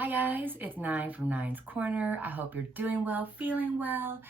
Hi guys, it's 9 from Nine's Corner. I hope you're doing well, feeling well.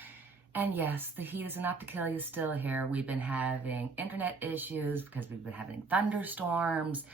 And yes, the heat is enough to kill you still here. We've been having internet issues because we've been having thunderstorms.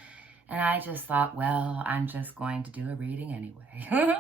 And I just thought, well, I'm just going to do a reading anyway.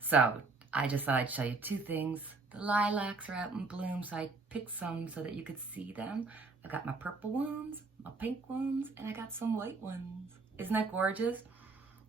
So I just thought I'd show you two things. The lilacs are out in bloom, so I picked some so that you could see them. I got my purple ones, my pink ones, and I got some white ones. Isn't that gorgeous?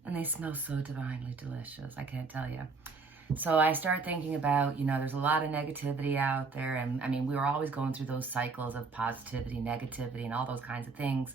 And they smell so divinely delicious, I can't tell you. So I started thinking about, there's a lot of negativity out there. And I mean, we were always going through those cycles of positivity, negativity, and all those kinds of things.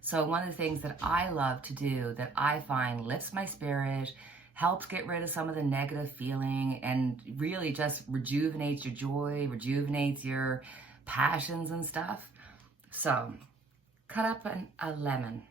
So one of the things that I love to do that I find lifts my spirit, helps get rid of some of the negative feeling, and really just rejuvenates your joy, rejuvenates your passions and stuff. So cut up a lemon.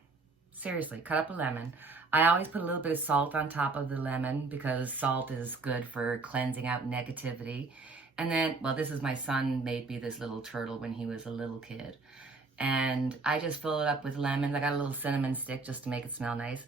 Seriously, cut up a lemon. I always put a little bit of salt on top of the lemon because salt is good for cleansing out negativity. And then, well, this is my son made me this little turtle when he was a little kid. And I just fill it up with lemons. I got a little cinnamon stick just to make it smell nice.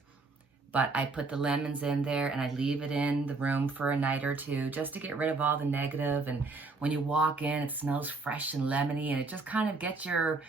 But I put the lemons in there and I leave it in the room for a night or two just to get rid of all the negative. And when you walk in, it smells fresh and lemony and it just kind of gets your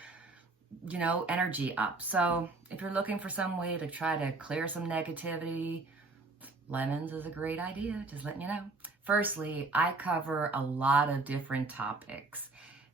energy up. So if you're looking for some way to try to clear some negativity, lemons is a great idea, just letting you know. Firstly, I cover a lot of different topics,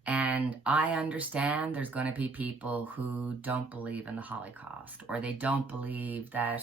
and I understand there's going to be people who don't believe in the Holocaust, or they don't believe that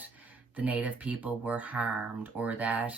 the Native people were harmed, or that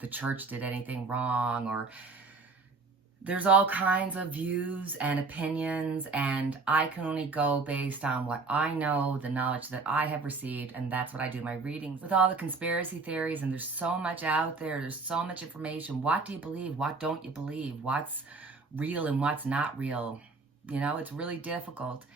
the church did anything wrong, or there's all kinds of views and opinions, and I can only go based on what I know, the knowledge that I have received, and that's what I do my readings. With all the conspiracy theories, and there's so much out there, there's so much information. What do you believe? What don't you believe? What's real and what's not real? It's really difficult.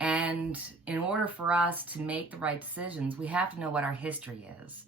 And in order for us to make the right decisions, we have to know what our history is.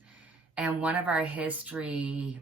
And one of our history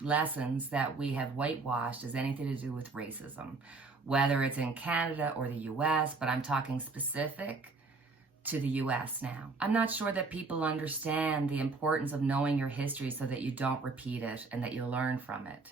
lessons that we have whitewashed is anything to do with racism, whether it's in Canada or the US, but I'm talking specific to the US now. I'm not sure that people understand the importance of knowing your history so that you don't repeat it and that you learn from it.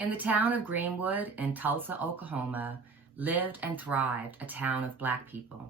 In the town of Greenwood in Tulsa, Oklahoma, lived and thrived a town of Black people.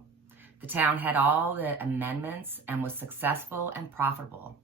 The town had all the amendments and was successful and profitable.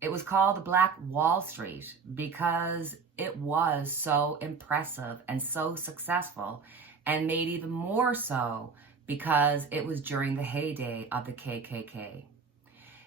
It was called the Black Wall Street because it was so impressive and so successful, and made even more so because it was during the heyday of the KKK.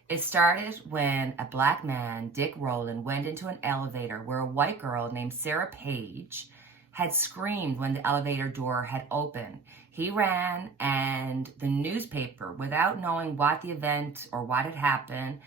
It started when a Black man, Dick Rowland, went into an elevator where a white girl named Sarah Page had screamed when the elevator door had opened. He ran, and the newspaper, without knowing what the event or what had happened,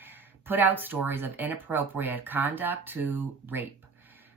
put out stories of inappropriate conduct to rape.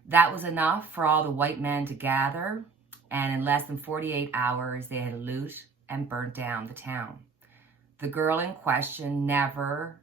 That was enough for all the white men to gather, and in less than 48 hours, they had looted and burnt down the town. The girl in question never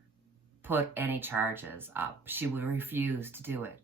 put any charges up. She would refuse to do it.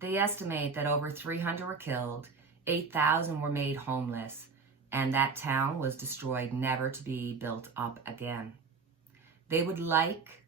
They estimate that over 300 were killed, 8,000 were made homeless, and that town was destroyed, never to be built up again. They would like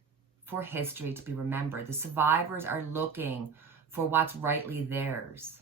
for history to be remembered. The survivors are looking for what's rightly theirs,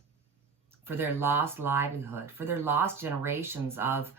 for their lost livelihood, for their lost generations of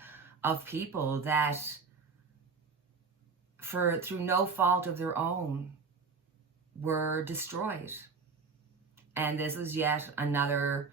people that, through no fault of their own, were destroyed. And this is yet another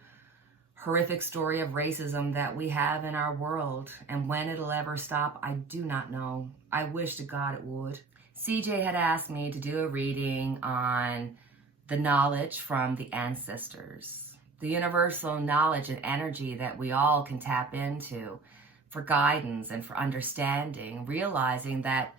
horrific story of racism that we have in our world. And when it'll ever stop, I do not know. I wish to God it would. CJ had asked me to do a reading on the knowledge from the ancestors, the universal knowledge and energy that we all can tap into for guidance and for understanding, realizing that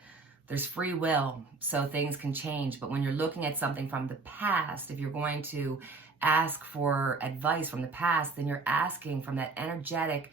there's free will, so things can change. But when you're looking at something from the past, if you're going to ask for advice from the past, then you're asking from that energetic,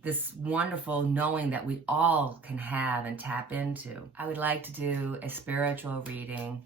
this wonderful knowing that we all can have and tap into. I would like to do a spiritual reading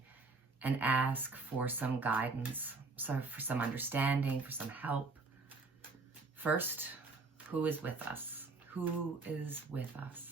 and ask for some guidance, so for some understanding, for some help. First, who is with us? Who is with us?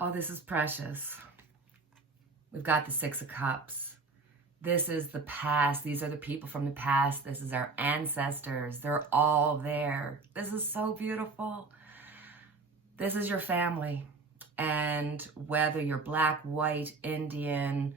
Oh, this is precious. We've got the Six of Cups. This is the past. These are the people from the past. This is our ancestors. They're all there. This is so beautiful. This is your family. And whether you're black, white, Indian,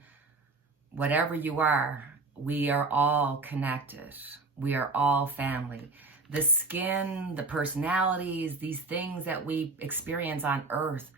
whatever you are, we are all connected. We are all family. The skin, the personalities, these things that we experience on earth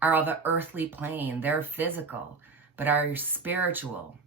are of an earthly plane. They're physical, but our spiritual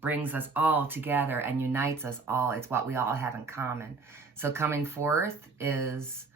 brings us all together and unites us all. It's what we all have in common. So coming forth is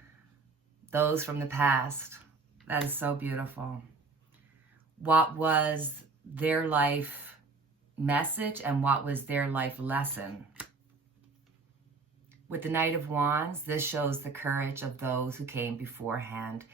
those from the past. That is so beautiful. What was their life message and what was their life lesson? With the Knight of Wands, this shows the courage of those who came beforehand.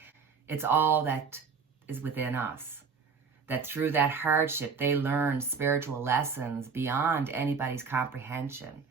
It's all that is within us. That through that hardship, they learned spiritual lessons beyond anybody's comprehension.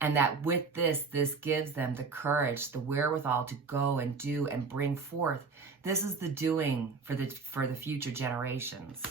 And that with this gives them the courage, the wherewithal to go and do and bring forth. This is the doing for the future generations.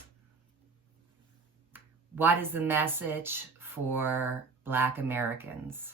What is the message for Black Americans?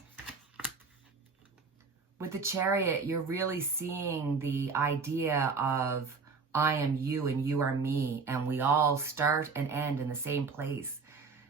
With the Chariot, you're really seeing the idea of I am you and you are me, and we all start and end in the same place.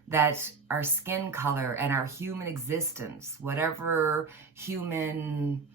That our skin color and our human existence, whatever human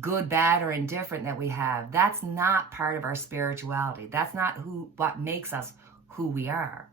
good, bad, or indifferent that we have, that's not part of our spirituality. That's not what makes us who we are.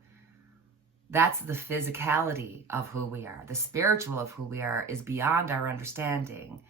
That's the physicality of who we are. The spiritual of who we are is beyond our understanding.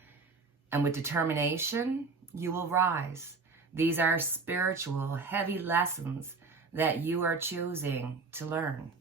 And with determination, you will rise. These are spiritual, heavy lessons that you are choosing to learn.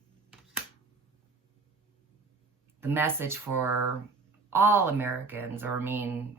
The message for all Americans, or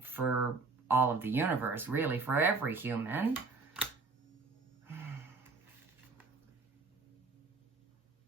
for all of the universe, really, for every human.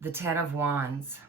The Ten of Wands.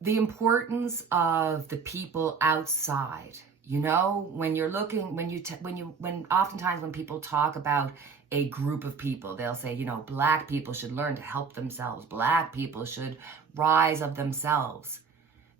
The importance of the people outside. You know, when you're looking, when oftentimes when people talk about a group of people, they'll say, you know, Black people should learn to help themselves. Black people should rise of themselves.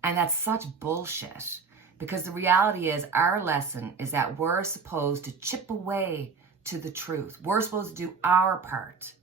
And that's such bullshit, because the reality is our lesson is that we're supposed to chip away to the truth. We're supposed to do our part.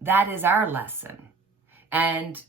That is our lesson. And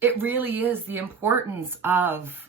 it really is the importance of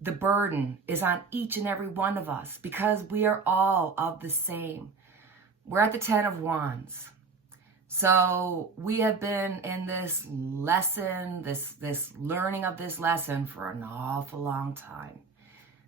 the burden is on each and every one of us, because we are all of the same. We're at the Ten of Wands. So we have been in this lesson, this learning of this lesson for an awful long time.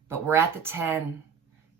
But we're at the 10,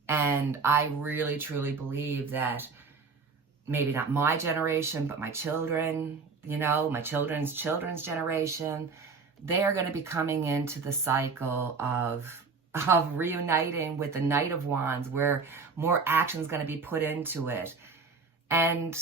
and I really, truly believe that maybe not my generation, but my children, you know, my children's generation, they are going to be coming into the cycle of reuniting with the Knight of Wands, where more action is going to be put into it. And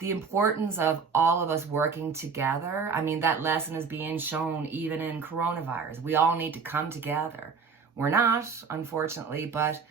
the importance of all of us working together, I mean, that lesson is being shown even in coronavirus. We all need to come together. We're not, unfortunately, but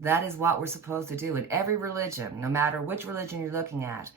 that is what we're supposed to do in every religion, no matter which religion you're looking at.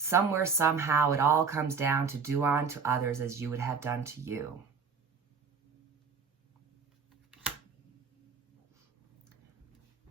Somewhere, somehow, it all comes down to do unto others as you would have done to you.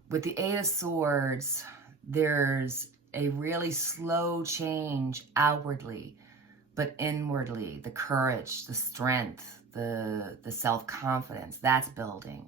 With the Eight of Swords, there's a really slow change outwardly, but inwardly, the courage, the strength, the self-confidence, that's building.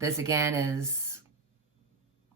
This again is,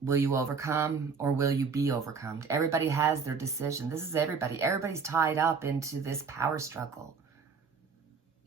will you overcome or will you be overcome? Everybody has their decision. This is everybody. Everybody's tied up into this power struggle.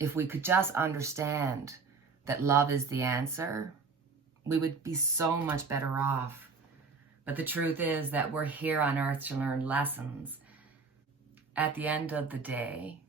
If we could just understand that love is the answer, we would be so much better off. But the truth is that we're here on earth to learn lessons. At the end of the day,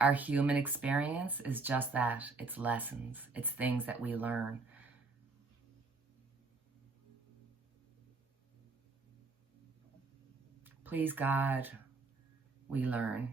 our human experience is just that. It's lessons. It's things that we learn. Please, God, we learn.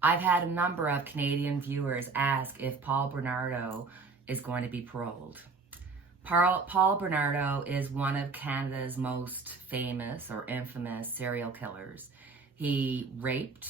I've had a number of Canadian viewers ask if Paul Bernardo is going to be paroled. Paul Bernardo is one of Canada's most famous or infamous serial killers. He raped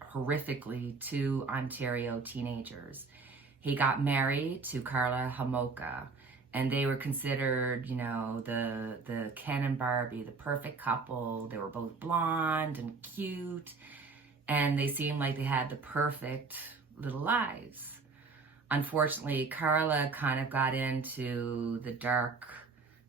horrifically 2 Ontario teenagers. He got married to Carla Homolka, and they were considered, you know, the Ken and Barbie, the perfect couple. They were both blonde and cute, and they seemed like they had the perfect little lives. Unfortunately, Carla kind of got into the dark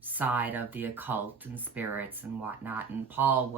side of the occult and spirits and whatnot, and Paul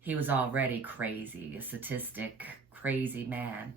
he was already crazy, a sadistic, crazy man.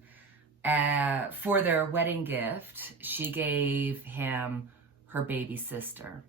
For their wedding gift, she gave him her baby sister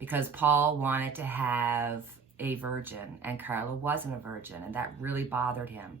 because Paul wanted to have a virgin and Carla wasn't a virgin, and that really bothered him.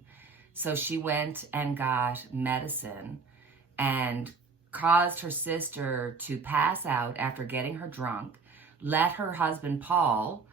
So she went and got medicine and caused her sister to pass out after getting her drunk, let her husband Paul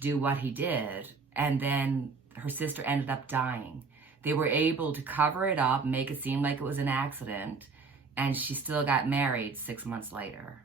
do what he did, and then her sister ended up dying. They were able to cover it up, make it seem like it was an accident, and she still got married 6 months later.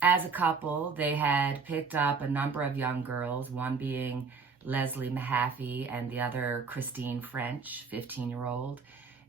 As a couple, they had picked up a number of young girls, one being Leslie Mahaffey and the other Christine French, 15-year-old,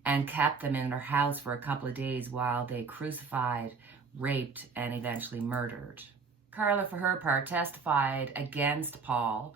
and kept them in their house for a couple of days while they crucified, raped, and eventually murdered. Carla, for her part, testified against Paul,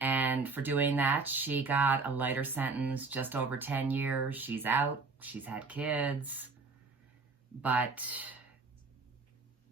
and for doing that, she got a lighter sentence, just over 10 years. She's out, she's had kids, but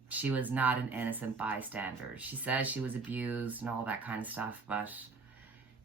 she was not an innocent bystander. She says she was abused and all that kind of stuff, but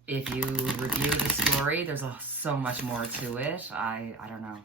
if you review the story, there's so much more to it. I don't know.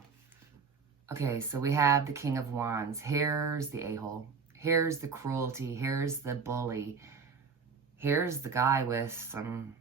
Okay, so we have the King of Wands. Here's the a-hole. Here's the cruelty. Here's the bully. Here's the guy with some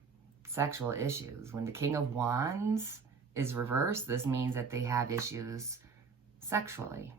sexual issues. When the King of Wands is reversed, this means that they have issues sexually.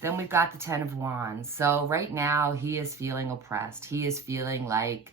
Then we've got the Ten of Wands. So right now, he is feeling oppressed. He is feeling like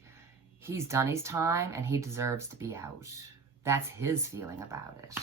he's done his time and he deserves to be out. That's his feeling about it.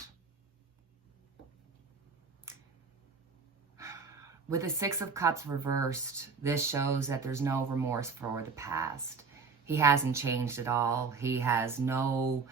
With the Six of Cups reversed, this shows that there's no remorse for the past. He hasn't changed at all. He has no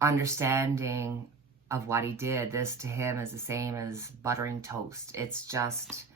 understanding of what he did. This to him is the same as buttering toast. It's just,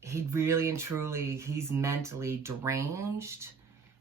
he really and truly, he's mentally deranged.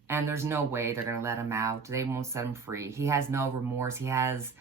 And there's no way they're going to let him out. They won't set him free. He has no remorse. He has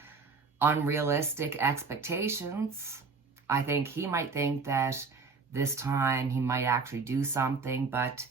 unrealistic expectations. I think he might think that this time he might actually do something. But,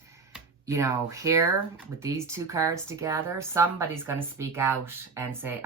you know, here with these 2 cards together, somebody's going to speak out and say,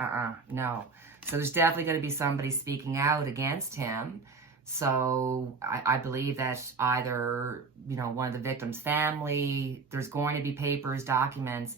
no. So there's definitely going to be somebody speaking out against him. So I believe that either, you know, one of the victim's family, there's going to be papers, documents,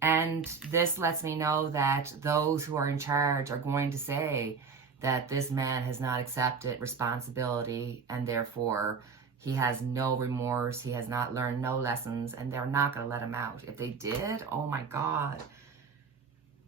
and this lets me know that those who are in charge are going to say that this man has not accepted responsibility and therefore he has no remorse, he has not learned no lessons, and they're not going to let him out. If they did, oh my God,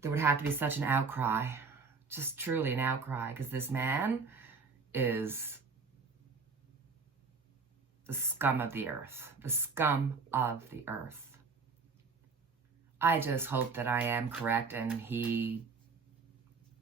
there would have to be such an outcry, just truly an outcry, because this man is the scum of the earth. The scum of the earth. I just hope that I am correct and he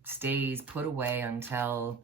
stays put away until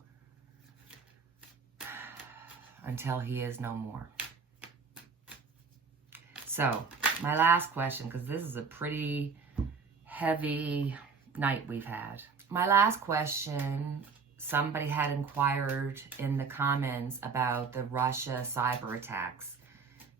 he is no more. So, my last question, because this is a pretty heavy night we've had. My last question, somebody had inquired in the comments about the Russia cyber attacks.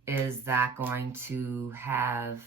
Is that going to have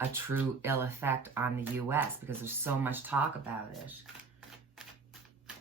a true ill effect on the U.S.? Because there's so much talk about it.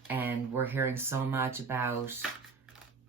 And we're hearing so much about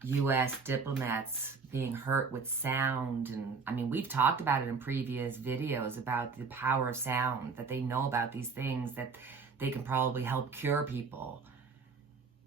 U.S. diplomats being hurt with sound. And I mean, we've talked about it in previous videos about the power of sound, that they know about these things, that they can probably help cure people.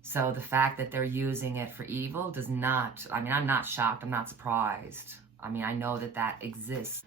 So the fact that they're using it for evil does not, I mean, I'm not shocked, I'm not surprised. I mean, I know that that exists.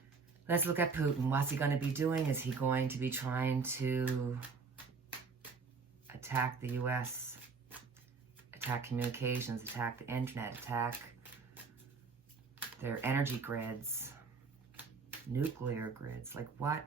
Let's look at Putin. What's he going to be doing? Is he going to be trying to attack the U.S., attack communications, attack the internet, attack their energy grids, nuclear grids. Like what?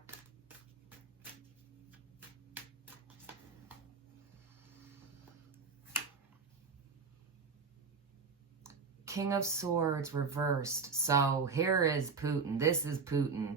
King of Swords reversed. So here is Putin. This is Putin.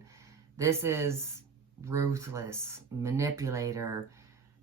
This is ruthless, manipulator.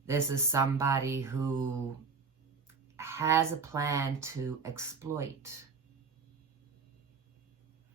This is somebody who has a plan to exploit.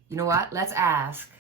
You know what? Let's ask,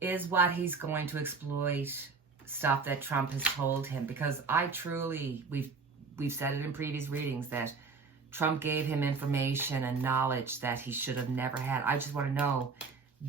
is what he's going to exploit stuff that Trump has told him? Because I truly, we've said it in previous readings that Trump gave him information and knowledge that he should have never had. I just want to know,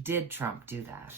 did Trump do that?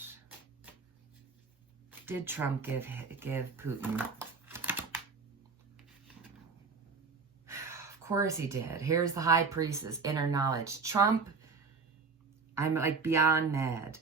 Did Trump give Putin? Of course he did. Here's the High Priestess, inner knowledge. Trump, I'm like beyond mad.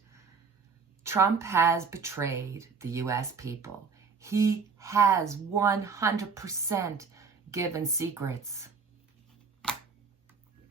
Trump has betrayed the U.S. people. He has 100% given secrets.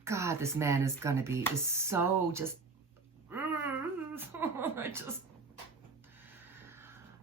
God, this man is going to be, is so just,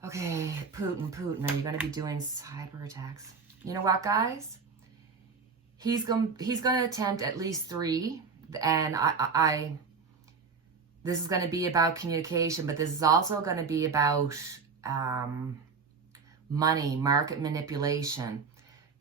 okay, Putin, are you going to be doing cyber attacks? You know what, guys? He's going to attempt at least 3, and this is going to be about communication, but this is also going to be about money, market manipulation.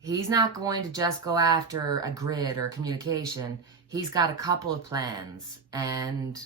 He's not going to just go after a grid or communication. He's got a couple of plans, and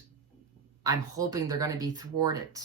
I'm hoping they're going to be thwarted.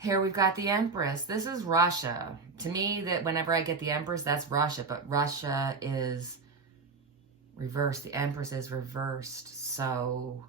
Here we've got the Empress. This is Russia. To me, that whenever I get the Empress, that's Russia, but Russia is reversed. The Empress is reversed, so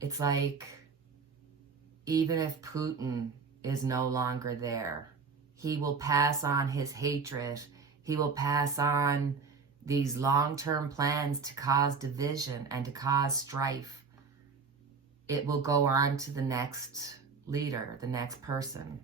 it's like, even if Putin is no longer there, he will pass on his hatred. He will pass on these long-term plans to cause division and to cause strife. It will go on to the next leader, the next person.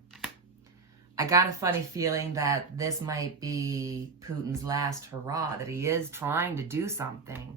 I got a funny feeling that this might be Putin's last hurrah, that he is trying to do something.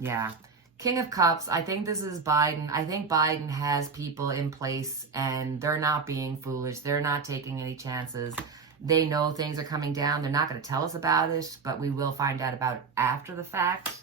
Yeah. King of Cups, I think this is Biden. I think Biden has people in place and they're not being foolish. They're not taking any chances. They know things are coming down. They're not going to tell us about it, but we will find out about it after the fact.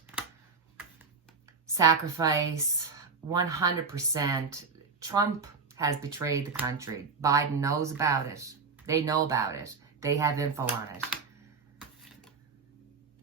Sacrifice, 100%. Trump has betrayed the country. Biden knows about it. They know about it. They have info on it.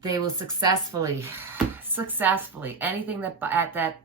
They will successfully, anything that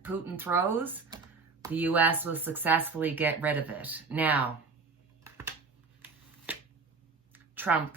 Putin throws, the U.S. will successfully get rid of it. Now, Trump,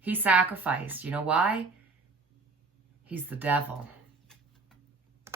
he sacrificed. You know why? He's the devil.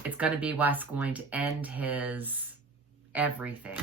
It's going to be what's going to end his everything.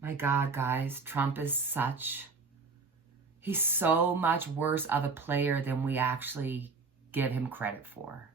My God, guys, Trump is he's so much worse of a player than we actually give him credit for.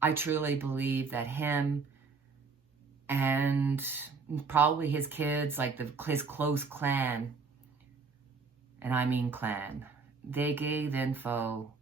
I truly believe that him and probably his kids, like his close clan, and I mean clan, they gave info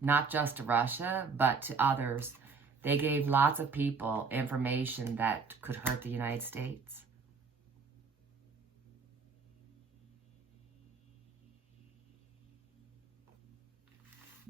not just to Russia, but to others. They gave lots of people information that could hurt the United States.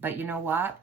But you know what?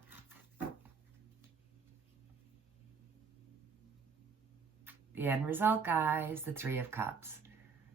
The end result, guys, the 3 of Cups.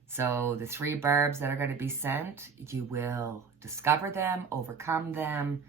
So the 3 barbs that are going to be sent, you will discover them, overcome them.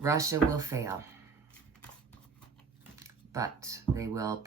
Russia will fail. But they will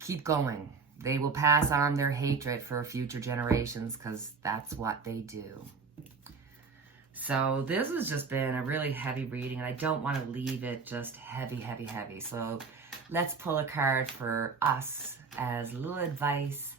keep going. They will pass on their hatred for future generations because that's what they do. So this has just been a really heavy reading, and I don't want to leave it just heavy, heavy, heavy. So let's pull a card for us as a little advice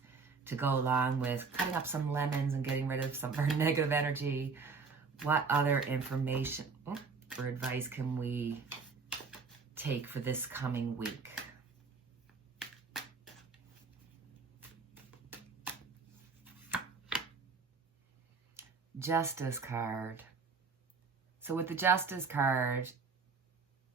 to go along with cutting up some lemons and getting rid of some of our negative energy. What other information? What advice can we take for this coming week? Justice card. So with the Justice card,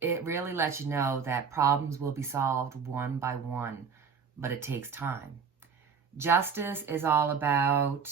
it really lets you know that problems will be solved one by one, but it takes time. Justice is all about,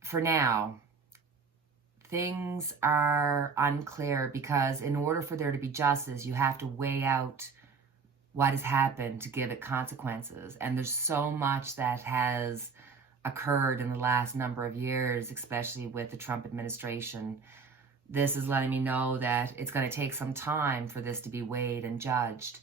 for now, things are unclear because in order for there to be justice, you have to weigh out what has happened to give it consequences. And there's so much that has occurred in the last number of years, especially with the Trump administration. This is letting me know that it's going to take some time for this to be weighed and judged.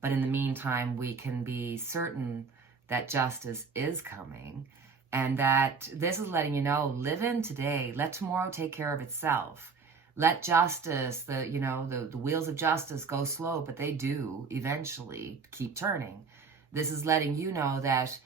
But in the meantime, we can be certain that justice is coming, and that this is letting you know, live in today, let tomorrow take care of itself. Let justice, the wheels of justice go slow, but they do eventually keep turning. This is letting you know that,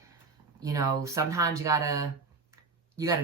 sometimes you gotta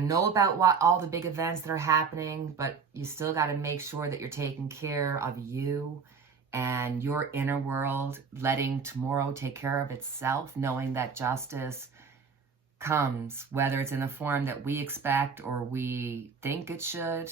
know about what all the big events that are happening, but you still gotta make sure that you're taking care of you and your inner world, letting tomorrow take care of itself, knowing that justice comes, whether it's in the form that we expect or we think it should.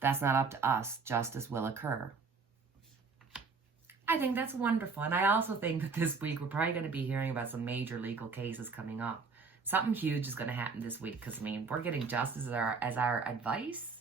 That's not up to us. Justice will occur. I think that's wonderful. And I also think that this week we're probably going to be hearing about some major legal cases coming up. Something huge is going to happen this week because, we're getting justice as our advice.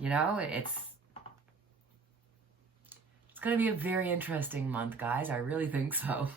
It's going to be a very interesting month, guys. I really think so.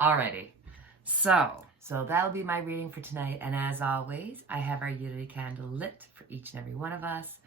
Alrighty. So that'll be my reading for tonight. And as always, I have our unity candle lit for each and every one of us.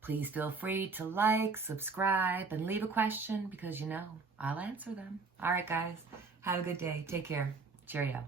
Please feel free to like, subscribe, and leave a question because I'll answer them. All right, guys. Have a good day. Take care. Cheerio.